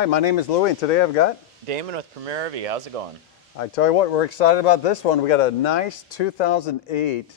Hi, my name is Louie, and today I've got Damon with Premier RV. How's it going? I tell you what, we're excited about this one. We got a nice 2008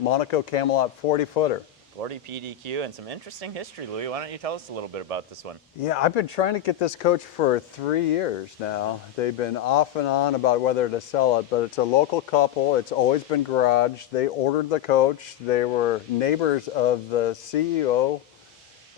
Monaco Camelot 40-footer. 40 PDQ and some interesting history, Louie. Why don't you tell us a little bit about this one? Yeah, I've been trying to get this coach for 3 years now. They've been off and on about whether to sell it, but it's a local couple. It's always been garage. They ordered the coach. They were neighbors of the CEO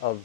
of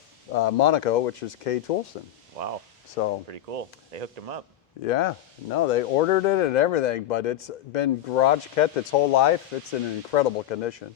Monaco, which is Kay Toulson. Wow. So pretty cool. They hooked them up. Yeah, no, they ordered it and everything, but it's been garage kept its whole life. It's in incredible condition.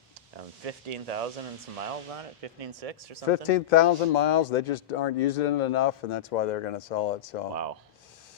15,000 and some miles on it, 15.6 or something? 15,000 miles. They just aren't using it enough, and that's why they're going to sell it. So. Wow.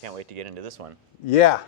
Can't wait to get into this one. Yeah.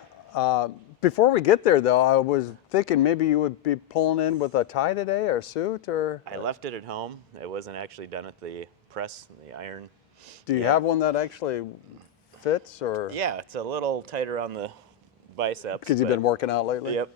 Before we get there, though, I was thinking maybe you would be pulling in with a tie today or a suit, or? I left it at home. It wasn't actually done at the press, the iron. Do you have one that actually fits, or? Yeah, it's a little tighter on the biceps. Because you've been working out lately? Yep,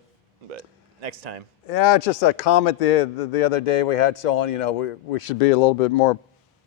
but next time. Yeah, just a comment the other day we had someone, we should be a little bit more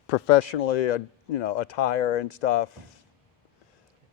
professionally, attire and stuff.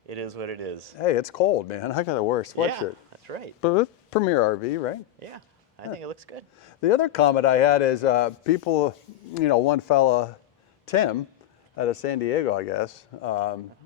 It is what it is. Hey, it's cold, man. I got to wear a sweatshirt. Yeah, that's right. But it's Premier RV, right? Yeah, I think it looks good. The other comment I had is people, one fella, Tim, out of San Diego, I guess,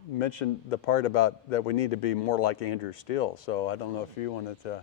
mentioned the part about that we need to be more like Andrew Steele. So I don't know if you wanted to.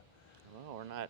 Well, we're not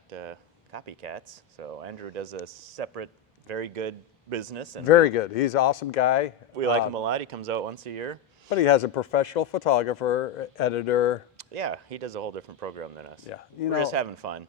copycats. So Andrew does a separate, very good business. And very good. He's an awesome guy. We like him a lot. He comes out once a year. But he has a professional photographer, editor. Yeah, he does a whole different program than us. Yeah, we're just having fun.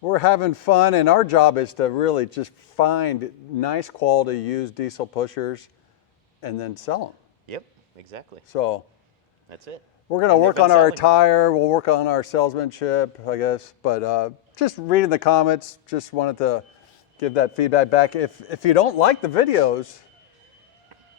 We're having fun, and our job is to really just find nice quality used diesel pushers and then sell them. Yep, exactly. So that's it. We're going to work on our attire. We'll work on our salesmanship, I guess. But just reading the comments, just wanted to give that feedback back. If you don't like the videos,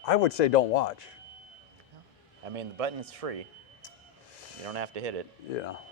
I would say don't watch. I mean, the button is free. You don't have to hit it.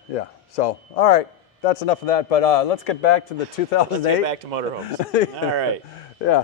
Yeah. So, all right. That's enough of that. But let's get back to the 2008. Let's get back to motorhomes. All right. Yeah.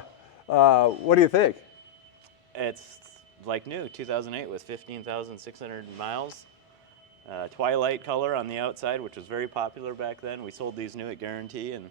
What do you think? It's like new, 2008 with 15,600 miles. Twilight color on the outside, which was very popular back then. We sold these new at Guarantee. And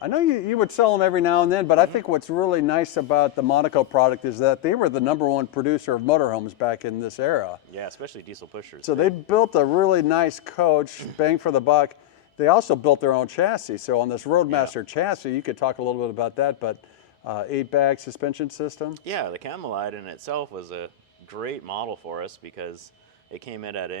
I know you would sell them every now and then, but I think what's really nice about the Monaco product is that they were the #1 producer of motorhomes back in this era. Yeah, especially diesel pushers. So they built a really nice coach, bang for the buck. They also built their own chassis. So on this Roadmaster chassis, you could talk a little bit about that, but 8-bag suspension system. Yeah, the Camelot in itself was a great model for us because it came in at an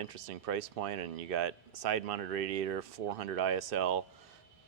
interesting price point, and you got side-mounted radiator, 400 ISL,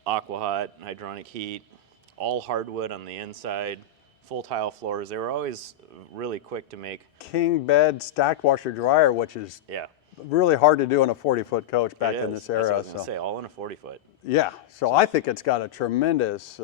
Aqua-hot, hydronic heat, all hardwood on the inside, full tile floors. They were always really quick to make. King bed, stacked washer dryer, which is really hard to do in a 40-foot coach back in this era. That's what I was going to say, all in a 40-foot. Yeah, so I think it's got a tremendous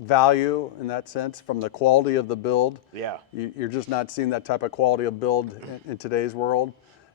value in that sense from the quality of the build. Yeah. You're just not seeing that type of quality of build in today's world.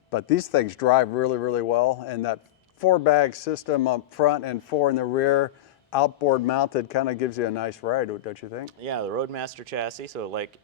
But these things drive really, really well. And that 4-bag system up front and 4 in the rear, outboard mounted, kind of gives you a nice ride, don't you think? Yeah, the Roadmaster chassis. So like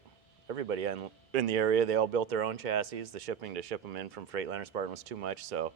everybody in the area, they all built their own chassis. The shipping to ship them in from Freightliner Spartan was too much. So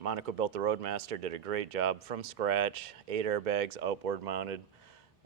Monaco built the Roadmaster, did a great job from scratch. 8 airbags, outboard mounted.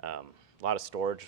A lot of storage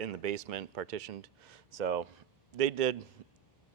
in the basement, partitioned. So they did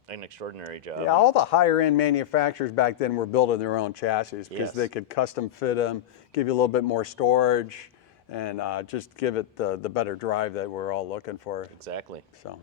an extraordinary job. Yeah, all the higher end manufacturers back then were building their own chassis because they could custom fit them, give you a little bit more storage, and just give it the better drive that we're all looking for. Exactly. So,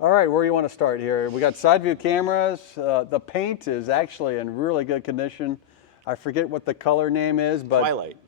all right, where do you want to start here? We got side view cameras. The paint is actually in really good condition. I forget what the color name is, but Twilight.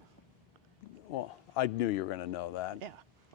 Well, I knew you were going to know that. Yeah.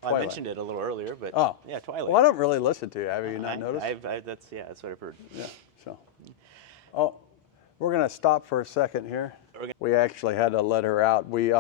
Well, I mentioned it a little earlier, but yeah, Twilight. Well, I don't really listen to you. Have you not noticed? That's what I've heard. Yeah. So, we're going to stop for a second here. We actually had to let her out. We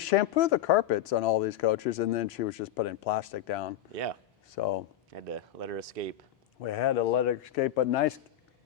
shampoo the carpets on all these coaches, and then she was just putting plastic down. Yeah. So had to let her escape. We had to let her escape, but nice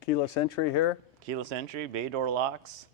keyless entry here. Keyless entry, bay door locks,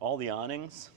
all the awnings.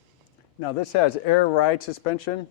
Now this has air ride suspension,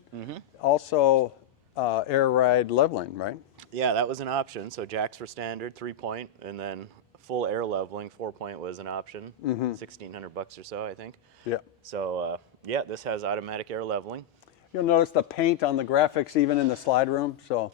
also air ride leveling, right? Yeah, that was an option. So jacks were standard, 3-point, and then full air leveling. 4-point was an option, $1,600 or so, I think. Yeah. So yeah, this has automatic air leveling. You'll notice the paint on the graphics even in the slide room. So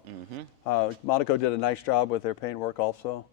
Monaco did a nice job with their paint work also.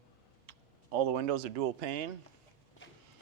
All the windows are dual pane.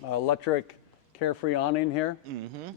Electric carefree awning here,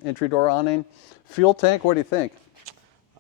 entry door awning. Fuel tank, what do you think?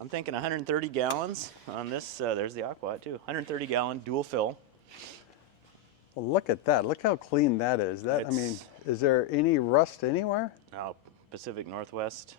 I'm thinking 130 gallons on this. There's the Aqua-hot too. 130 gallon dual fill. Well, look at that. Look how clean that is. That, I mean, is there any rust anywhere? No, Pacific Northwest.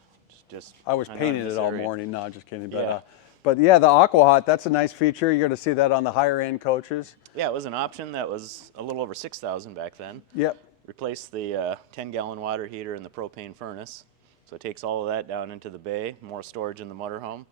Just I was hung on painting this it all area. morning. No, just kidding. Yeah. But yeah, the Aqua-hot, that's a nice feature. You're going to see that on the higher end coaches. Yeah, it was an option that was a little over $6,000 back then. Yep. Replaced the 10-gallon water heater and the propane furnace. So it takes all of that down into the bay, more storage in the motorhome.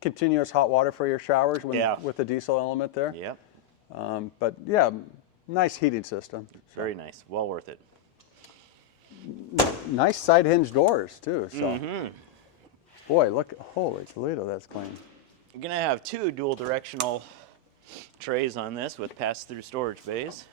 Continuous hot water for your showers Yeah. with the diesel element there. Yep, But yeah, nice heating system. very nice, well worth it. Nice side hinge doors too. So, boy, look, holy Toledo, that's clean. You're gonna have 2 dual directional trays on this with pass-through storage bays.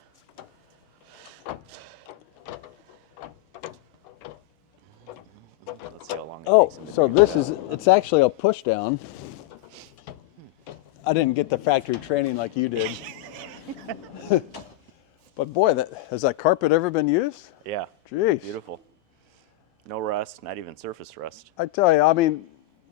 Let's see how long it Oh, takes. so this is, it's actually a push down. I didn't get the factory training like you did. But boy, has that carpet ever been used? Yeah, Jeez. beautiful. No rust, not even surface rust. I tell you, I mean,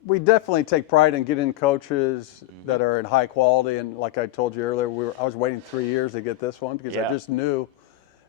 we definitely take pride in getting coaches that are in high quality. And like I told you earlier, I was waiting 3 years to get this one because I Yeah. just knew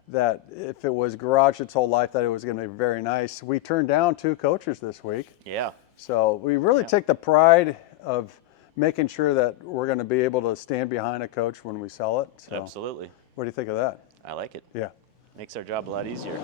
that if it was garage its whole life, that it was going to be very nice. We turned down 2 coaches this week. Yeah, So we really take the pride of making sure that we're going to be able to stand behind a coach when we sell it. So absolutely. what do you think of that? I like it. Yeah. Makes our job a lot easier.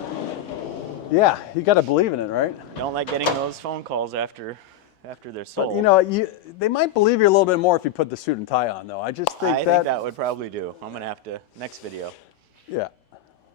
Yeah, you got to believe in it, right? Don't like getting those phone calls after they're sold. But you know, they might believe you a little bit more if you put the suit and tie on, though. I just think I think that would probably do. I'm gonna have to next video. Yeah.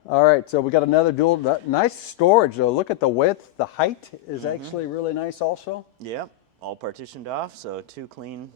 All right, so we got another dual. Nice storage, though. Look at the width. The height is actually really nice also. Yep, all partitioned off, so 2 clean.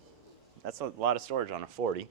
That's a lot of storage on a 40.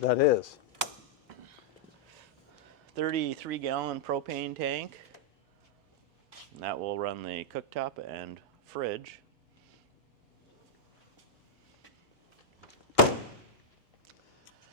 That is. 33-gallon propane tank. And that will run the cooktop and fridge.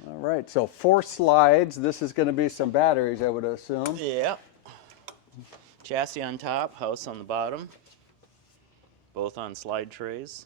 All right, so 4 slides. This is going to be some batteries, I would assume. Yep. Chassis on top, house on the bottom. Both on slide trays.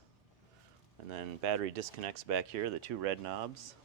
And then battery disconnects back here, the 2 red knobs.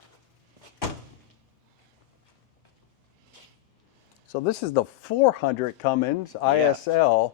So this is the 400 Cummins ISL.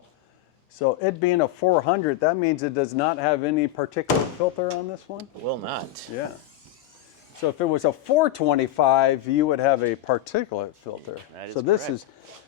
So it being a 400, that means it does not have any particulate filter on this one? Will not. Yeah. So if it was a 425, you would have a particulate filter. That is so this correct. is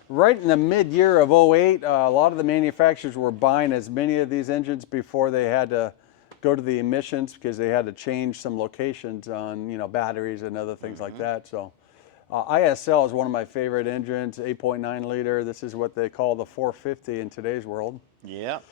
right in the mid-year of '08. A lot of the manufacturers were buying as many of these engines before they had to go to the emissions because they had to change some locations on, you know, batteries and other things like that. So ISL is one of my favorite engines, 8.9 liter. This is what they call the 450 in today's world. Yep.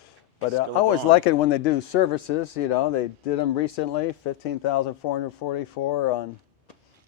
But I Still always going. like it when they do services. You know, they did them recently, 15,444 on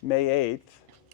May 8th.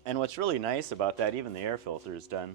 And what's really nice about that, even the air filter is done.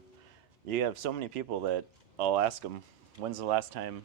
You have so many people that I'll ask them, when's the last time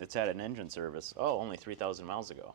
it's had an engine service? Oh, only 3,000 miles ago.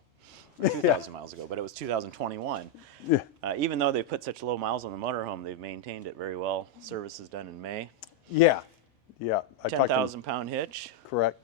Or 2,000 miles ago, but it was 2021. Yeah. Even though they put such low miles on the motorhome, they've maintained it very well. Service is done in May. Yeah, yeah. I talked to them. 10,000-pound hitch. Correct.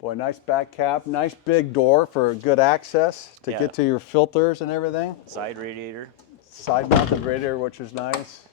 Boy, nice back cap, nice big door for good access to Yeah. get to your filters and everything. Side radiator. Side mounted radiator, which is nice.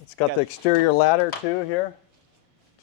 It's got Got- the exterior ladder too here.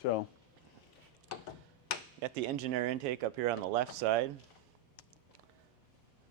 So, Got the engine air intake up here on the left side.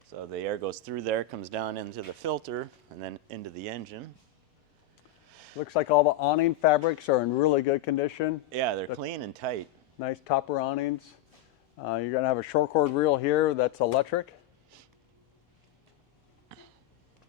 So the air goes through there, comes down into the filter, and then into the engine. looks like all the awning fabrics are in really good condition. Yeah, they're clean and tight. Nice topper awnings. You're going to have a short cord reel here that's electric.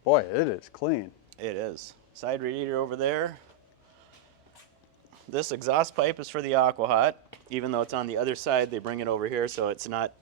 Boy, it is clean. It is. Side radiator over there. This exhaust pipe is for the Aqua-hot. Even though it's on the other side, they bring it over here so it's not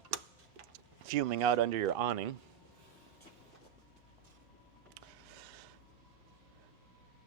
fuming out under your awning.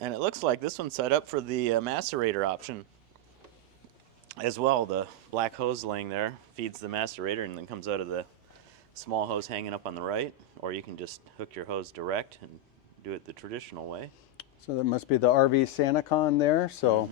And it looks like this one's set up for the macerator option as well. The black hose laying there feeds the macerator and then comes out of the small hose hanging up on the right, or you can just hook your hose direct and do it the traditional way. So that must be the RV SantaCon there. So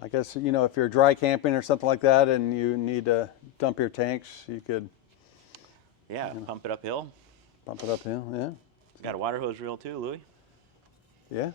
I guess, you know, if you're dry camping or something like that and you need to dump your tanks, you could Pump it uphill. bump it uphill. Yeah. It's got a water hose reel too, Louie. Yeah.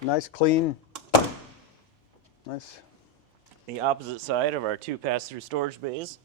Nice, clean. Nice. The opposite side of our 2 pass-through storage bays.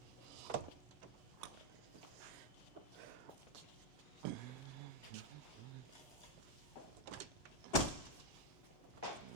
And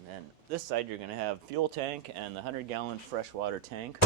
then this side you're going to have fuel tank and the 100-gallon freshwater tank.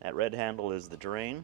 That red handle is the drain.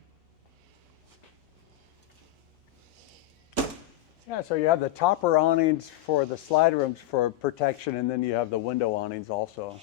Yeah, so you have the topper awnings for the slide rooms for protection, and then you have the window awnings also.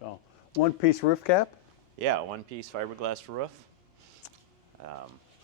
So, one-piece roof cap. Yeah, 1-piece fiberglass roof.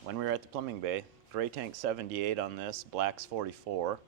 When we were at the plumbing bay, gray tank 78 on this, black's 44.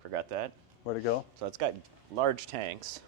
Forgot that. Where to go? So it's got large tanks.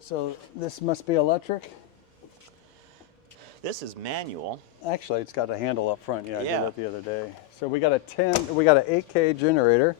So this must be electric. This is manual. Actually, it's got a handle up front. Yeah, I Yeah. did that the other day. So we got an 8K generator.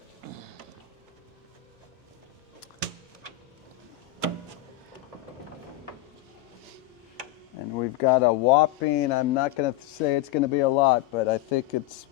And we've got a whopping, I'm not going to say it's going to be a lot, but I think it's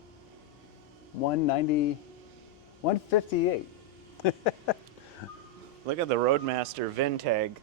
158. Look at the Roadmaster VIN tag.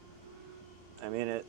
I mean, it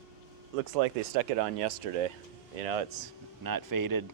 looks like they stuck it on yesterday. You know, it's not faded,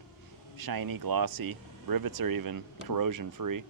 shiny, glossy. Rivets are even corrosion free.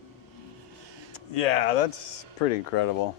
Yeah, that's pretty incredible.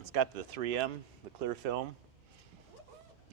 It's got the 3M, the clear film,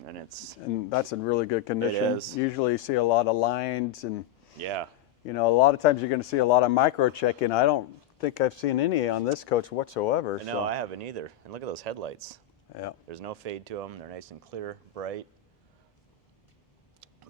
and And that's in really good condition. is. Usually you see a lot of lines and, yeah. you know, a lot of times you're going to see a lot of micro checking. I don't think I've seen any on this coach whatsoever. No, I haven't either. And look at those headlights. Yeah. There's no fade to them. They're nice and clear, bright.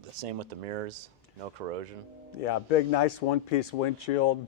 The same with the mirrors, no corrosion. Yeah, big, nice one-piece windshield.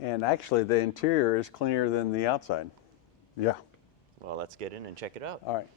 And actually, the interior is cleaner than the outside. Yeah. Well, let's get in and check it out. All right.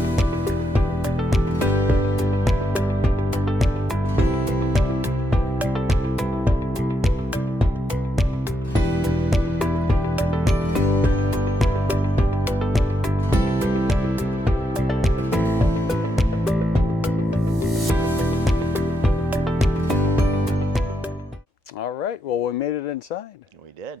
All right. Well, we made it inside. We did.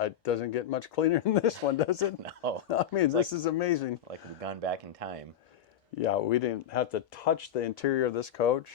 It doesn't get much cleaner than this one, does it? No. I mean, this is amazing. Like we've gone back in time. Yeah, we didn't have to touch the interior of this coach.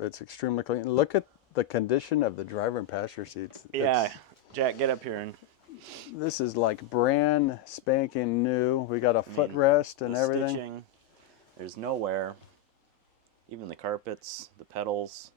It's extremely clean. Look at the condition of the driver and passenger seats. Yeah. Jack, get up here and This is like brand spanking new. We got a footrest and the everything. stitching. There's no wear. Even the carpets, the pedals,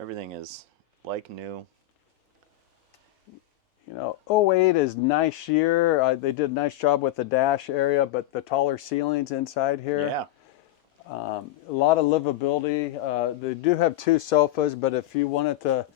everything is like new. You know, '08 is nice year. They did a nice job with the dash area, but the taller ceilings inside here. Yeah. A lot of livability. They do have 2 sofas, but if you wanted to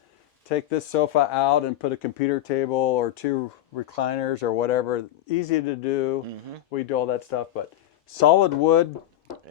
take this sofa out and put a computer table or 2 recliners or whatever, easy to do. We do all that stuff, but solid wood.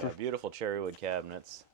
Yeah, beautiful cherry wood cabinets.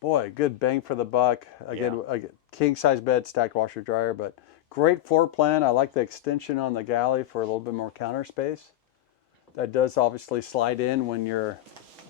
Boy, good bang for the buck. Again, king size bed, stacked washer dryer, but great floor plan. I like the extension on the galley for a little bit more counter space. That does obviously slide in when you're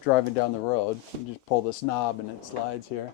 driving down the road. You just pull this knob and it slides here.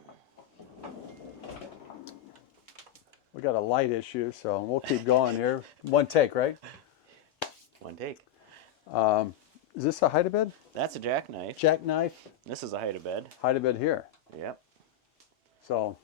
We got a light issue, so we'll keep going here. One take, right? One take. Is this a hide-a-bed? That's a jackknife. Jackknife, This is a hide-a-bed. hide-a-bed here. Yep. So,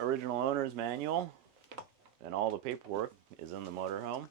Original owner's manual, and all the paperwork is in the motorhome.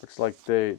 looks like they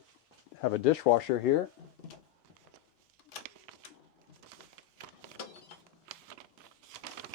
have a dishwasher here.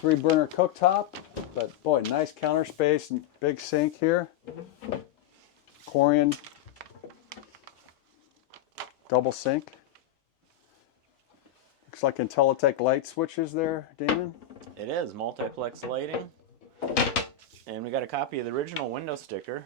3-burner cooktop, but boy, nice counter space and big sink here. Corian double sink. Looks like Intelitech light switches there, Damon. It is multiplex lighting. And we got a copy of the original window sticker.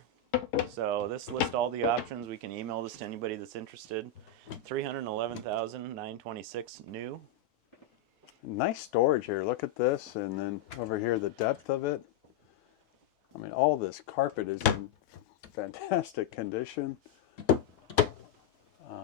So this lists all the options. We can email this to anybody that's interested. $311,926 new. Nice storage here. Look at this, and then over here the depth of it. I mean, all this carpet is in fantastic condition. A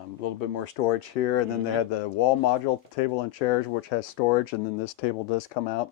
little bit more storage here, and then they had the wall module table and chairs, which has storage, and then this table does come out.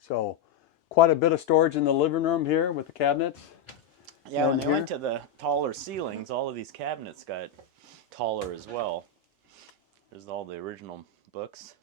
So quite a bit of storage in the living room here with the cabinets. Yeah, when they went to the taller ceilings, all of these cabinets got taller as well. There's all the original books.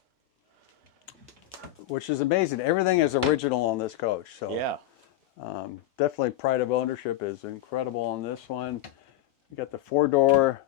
Which is amazing. Everything is original on this coach. So yeah, definitely pride of ownership is incredible on this one. You got the 4-door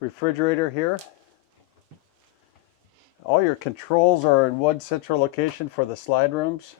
refrigerator here. All your controls are in one central location for the slide rooms.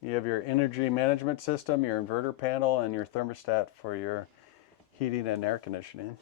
You have your energy management system, your inverter panel, and your thermostat for your heating and air conditioning.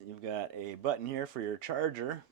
You've got a button here for your charger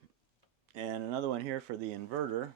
and another one here for the inverter.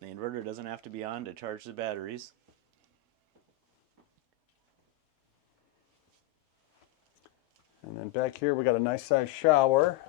The inverter doesn't have to be on to charge the batteries. And then back here we got a nice size shower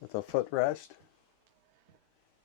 with a footrest.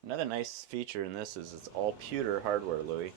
Another nice feature in this is it's all pewter hardware, Louie.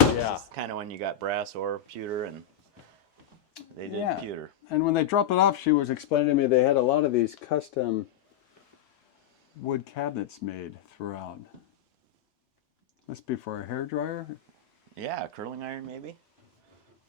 Yeah. This is kind of when you got brass or pewter, and they did pewter. And when they dropped it off, she was explaining to me they had a lot of these custom wood cabinets made throughout. Must be for a hair dryer. Yeah, a curling iron maybe.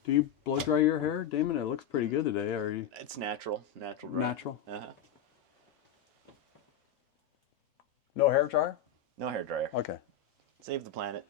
Do you blow dry your hair, Damon? It looks pretty good today. Are you? It's natural dry. Natural. Uh-huh. No hair dryer? No hair dryer. Okay. Save the planet.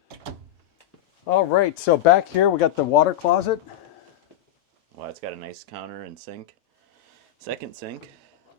All right. So back here we got the water closet. Well, it's got a nice counter and sink. Second sink.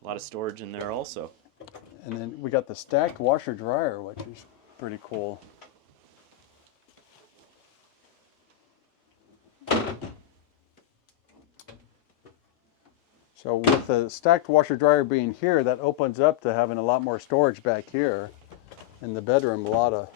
A lot of storage in there also. And then we got the stacked washer dryer, which is pretty cool. So with the stacked washer dryer being here, that opens up to having a lot more storage back here in the bedroom. A lot of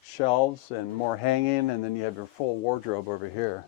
shelves and more hanging, and then you have your full wardrobe over here.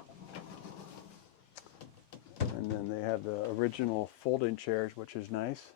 And then they have the original folding chairs, which is nice.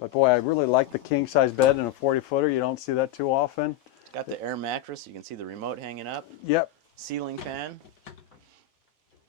But boy, I really like the king size bed in a 40-footer. You don't see that too often. It's got the air mattress. You can see the remote hanging up. Yep. Ceiling fan,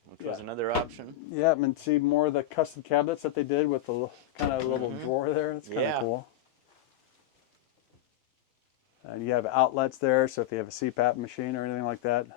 which was another option. Yep, and see more of the custom cabinets that they did with the kind of little drawer there. It's kind of cool. And you have outlets there, so if you have a CPAP machine or anything like that.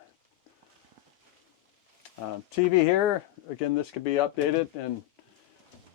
TV here, again, this could be updated and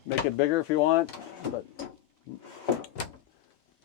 make it bigger if you want, but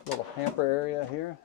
little hamper area here.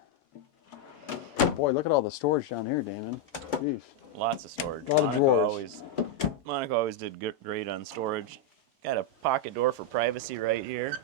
Boy, look at all the storage down here, Damon. Jeez. Lots of storage. A lot of drawers. Monaco always did great on storage. Got a pocket door for privacy right here.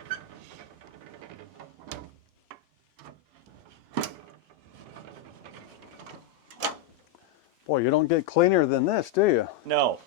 Boy, you don't get cleaner than this, do you? No.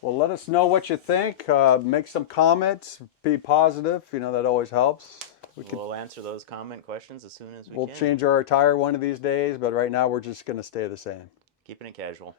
Well, let us know what you think. Make some comments. Be positive. You know, that always helps. We'll answer those comment questions as soon as we We'll can. change our attire one of these days, but right now we're just going to stay the same. Keeping it casual.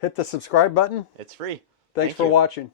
Hit the subscribe button. It's free. Thanks for watching.